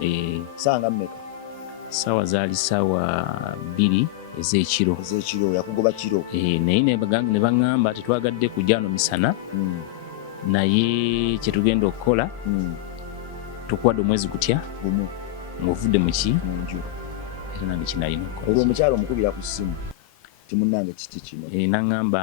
sanga mmeka sawa zaali sawa 2 ez'ekiro yakugoba kiro naye ne baŋŋamba tetwagadde kujja no misana naye kyetugenda okukola tukuwadde omwezi gutya ng'ovudde muki era nange kinalina okukola olwo omukyala omukubira ku ssimu timunnange kiti kino naŋŋamba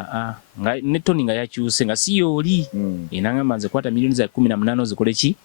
nga ne toni nga yakyuse nga si yooli naŋŋamba nze kwata milioni za 18 ozikole ki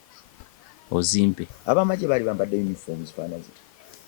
ozimpe abamagye baali bambadde uniform zifaanaze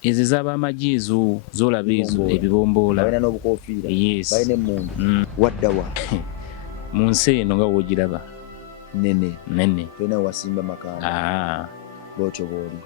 ezo ez'abamagye ezo zolaba ezo ebibomboola balina n'obukofiira yes balina emmundu waddawa mu nsi eno nga woogiraba nene tolina wasimba makanda bwotyo bwoli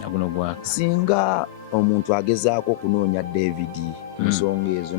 naguno gwaka singa omuntu agezaako okunoonya David ensonga ezo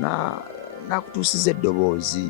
nakutuusiza eddoboozi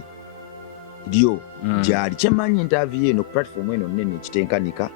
lyo gyali kyemanyi interview eno ku platform eno nene ekitenkanika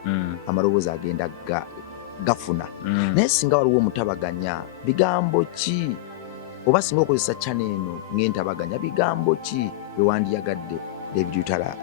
amaloboozi agenda gafuna naye singa waliwo omutabaganya bigambo ki oba singa okozesa channel eno ng'entabaganya bigambo ki bewandiyagadde David Utara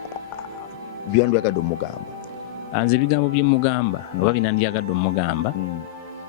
byandiyagadde omugamba nze ebigambo byemugamba oba binandyagadde omugamba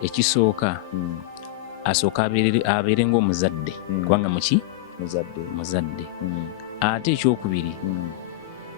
ekisooka asooka abeere ng'omuzadde kubanga muki muzadde ate ekyokubiri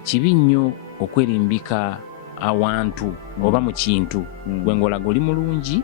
kibi nnyo okwerimbika awantu oba mu kintu gwengolaga oli mulungi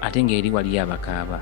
ate ng'eri waliyo abakaaba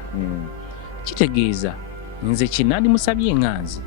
kitegeeza nze kinandi musabye nganzi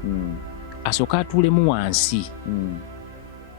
asooka atuulemu wansi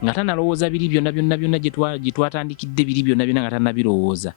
nga tanalowooza biri byonna byonna gye twatandikidde biri byonna byonna nga tanabirowooza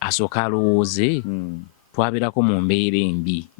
asooka alowooze twabeerako mu mbeera embi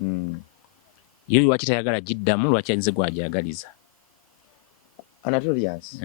ye lwaki tayagala giddamu lwaki nze gwajagaliza Anatolians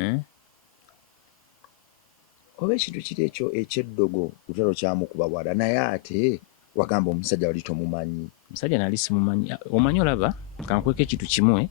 oba ekintu kiri ekyo ekyeddogo lutalo kyamukuba bwala naye ate wagamba omusajja wali tomumanyi omusajja nali simumanyi omanyi olaba kankweka ekintu kimwe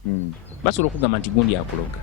basobola okugamba nti gundi akuloga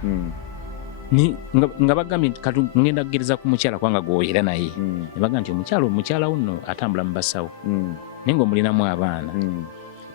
nga bagambye ngenda kugereza ku mukyala kubanga gwoyera naye ne bagamba nti omukyala wuno atambula mu basawo naye ng'omulinamu abaana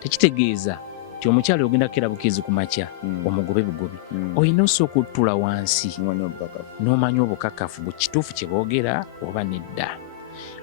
tekitegeeza ti omukyala ogenda kera bukizi ku makya omugobe bugobe olina osooka okutuula wansi n'omanya obukakafu bwe kituufu kye boogera oba nedda.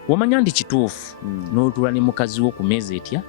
Wamanya nti kituufu n'otuula ne mukazi wo ku meeza etya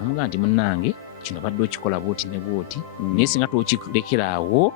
nomugamba nti munnange kino badde okikola bwoti ne bwoti naye singa twokirekera awo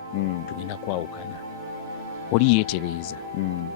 tugenda kwawukana. Oli yeetereeza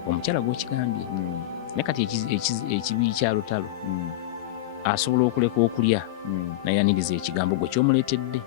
omukyala gw'okigambye naye kati ekibi kya lutalo asobola okuleka okulya nayaniriza ekigambo gwe kyomuleetedde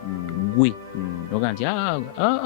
gwe noga nti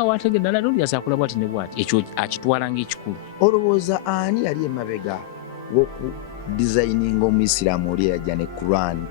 wategedde ddala oli asaakula bwati ne bwati, ekyo akitwala ng'ekikulu. Olowooza ani yali emabega w'oku designinga omuyisiraamu oli eyajja ne Quran?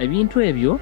Ebintu ebyo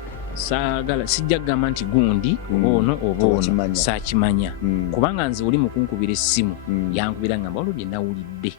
sijja kugamba nti gundi oba ono oba ono saakimanya kubanga nze oli mukunkubira essimu yankubira ngamba waliwo bye nawulidde.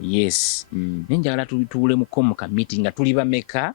Yes. Nenjagala tutuulemuko mu ka meeting nga tuli bameka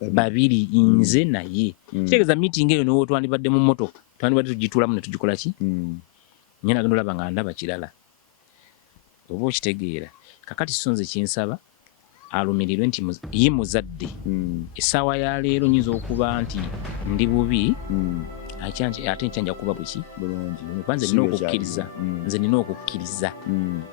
babiri nze naye. Kitegeeza meeting eyo niwo twandibadde mu mmotoka twandibadde tugituulamu ne tugikola ki nyina genda olaba nga ndaba kirala oba okitegeera. Kakati so nze kinsaba alumirirwe nti ye muzadde essaawa ya leero nyinza okuba nti ndi bubi ate nkyanja kuba buki bulungi nze nina okukkiriza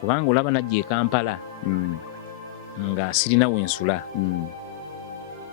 kubanga olaba najja e Kampala nga sirina wensula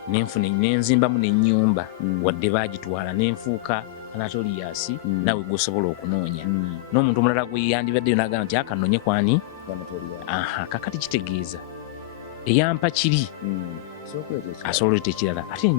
nenzimbamu n'ennyumba wadde baagitwala nenfuuka Anatolias nawe gwosobola okunoonya n'omuntu omulala gwe yandibaddeyo n'agamba nti akanonye kwani kakati kitegeeza eyampa kiri asobola oleta ekirala ate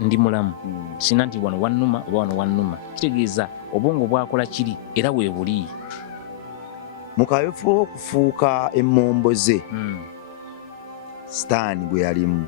ndi mulamu sina nti wano wannuma oba wano wannuma. Kitegeeza obwongo bwakola kiri era weebuli mukawefu okufuuka emmombo ze sitaani gwe yalimu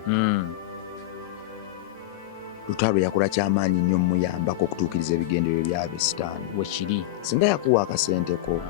lutalo yakola kyamaanyi nnyo muyambako okutuukiriza ebigendererwa byabe sitaani wekiri singa yakuwa akasenteko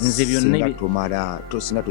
nze byonna tomala tosina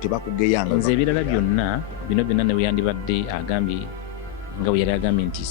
tebakugeyanga nze ebirala byonna bino byonna ne weyandibadde agambye nga bwe yali agambye nti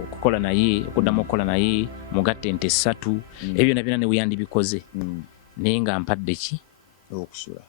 okukola naye okuddamu okukola naye mugatte ente 3 ebyo byonna byonna ne weyandibikoze naye nga ampadde ki okusula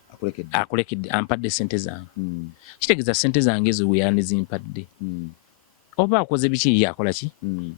akulekedde ampadde sente zange kitegeeza sente zange ezo weyandizimpadde oba akoze biki yakola ki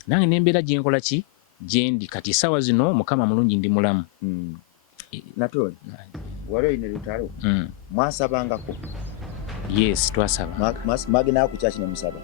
nange nembeera gyenkola ki gyendi kati essaawa zino mukama mulungi ndi mulamu. Natoli wali oyina lutalo mwasabangako? Yes, twasaba. Magina ku kyaki ne musaba?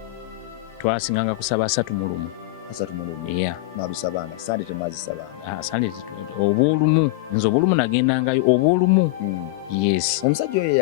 Twasinganga kusaba 3 mu lumu. 3 mu lumu? Yeah. Mwalusabanga Sunday temwazisabanga? Sunday obwolumu nze obwolumu nagendangayo obwolumu. Yes. Omusajja oyo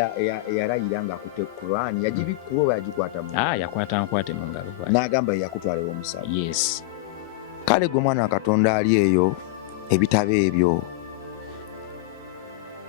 yalayira nga akutte Quran yagibikkuba oba yagikwata mu? Yakwata nkwate mu ngalo. N'agamba yakutwala ew'omusaba? Yes. Kale gwe mwana wa Katonda ali eyo ebitabo ebyo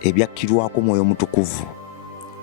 ebyakkirwako Mwoyo Mutukuvu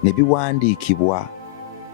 ne biwandiikibwa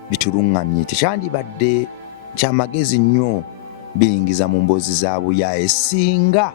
bituluŋŋamye tekyandibadde kyamagezi nnyo biringiza mu mboozi za buyaaye singa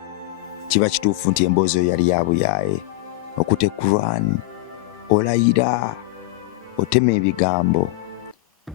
kiba kituufu nti emboozi eyo yali ya buyaaye. Okute Quran olayira otema ebigambo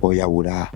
oyawula.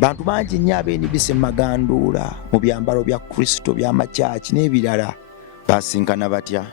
Bantu bangi nnyo abeenibise maganduula mu byambalo bya Kristo by'amakyaki n'ebirala basinkana batya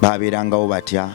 babeerangawo batya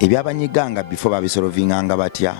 ebyabanyiganga bifo babisolovinganga batya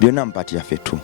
byonna mpati yaffe tu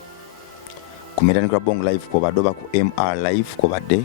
ku Metandikwa Bongo Live kwobadde oba ku MR Live kwobadde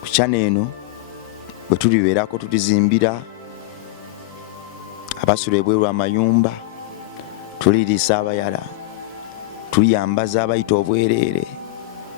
ku channel eno bwe tulibeerako tulizimbira abasula ebweru amayumba tuliriisa abayala tuliyambaza abayita obwereere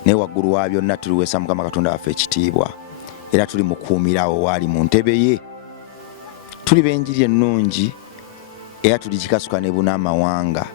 naye waggulu wa byonna tuliweesa Mukama Katonda waffe ekitiibwa era tuli mukuumirawo waali mu ntebe ye tuli benjiri ennungi era tuli kikasuka ne buna amawanga